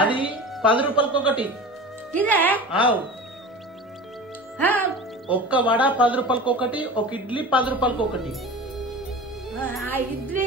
అది 10 రూపాయలకి ఒకటి. ఆవు ఒక్క వడ 10 రూపాయలకి ఒకటి, ఒక ఇడ్లీ 10 రూపాయలకి ఒకటి. ఇడ్లీ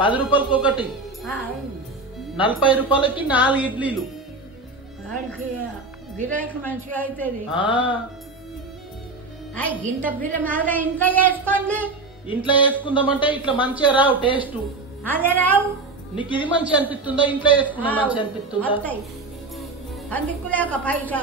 10 రూపాయలకి ఒకటి, 40 రూపాయలకి 4 ఇడ్లీలు. గిరాకీ మంచిగా అవుతుంది. ఇంత బిర్ర మాదిరి ఇంట్లో చేసుకోండి. ఇంట్లో వేసుకుందామంటే ఇట్లా మంచిగా రావు టేస్ట్. అదే రావు. నీకు ఇది మంచి అనిపిస్తుందా? ఇంట్లో వేసుకున్నా మంచి అనిపిస్తుందా? అందుకు లేక పైసా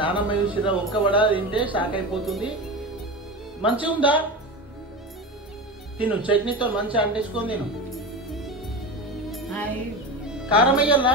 నానమ్మ చూసిరా ఒక్క వడ తింటే షాక్ అయిపోతుంది. మంచిగా ఉందా? తిను, చట్నీతో మంచిగా అంటించుకొని తిను. కారం వేయాలా?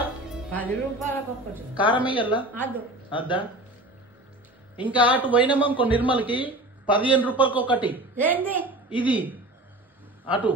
10 రూపాయలకు ఒక్కటి కారం వేయాలా? అద్దా. ఇంకా అటు పోయినామనుకో నిర్మల్కి 15 రూపాయలకి ఒకటి. ఏంది ఇది? అటు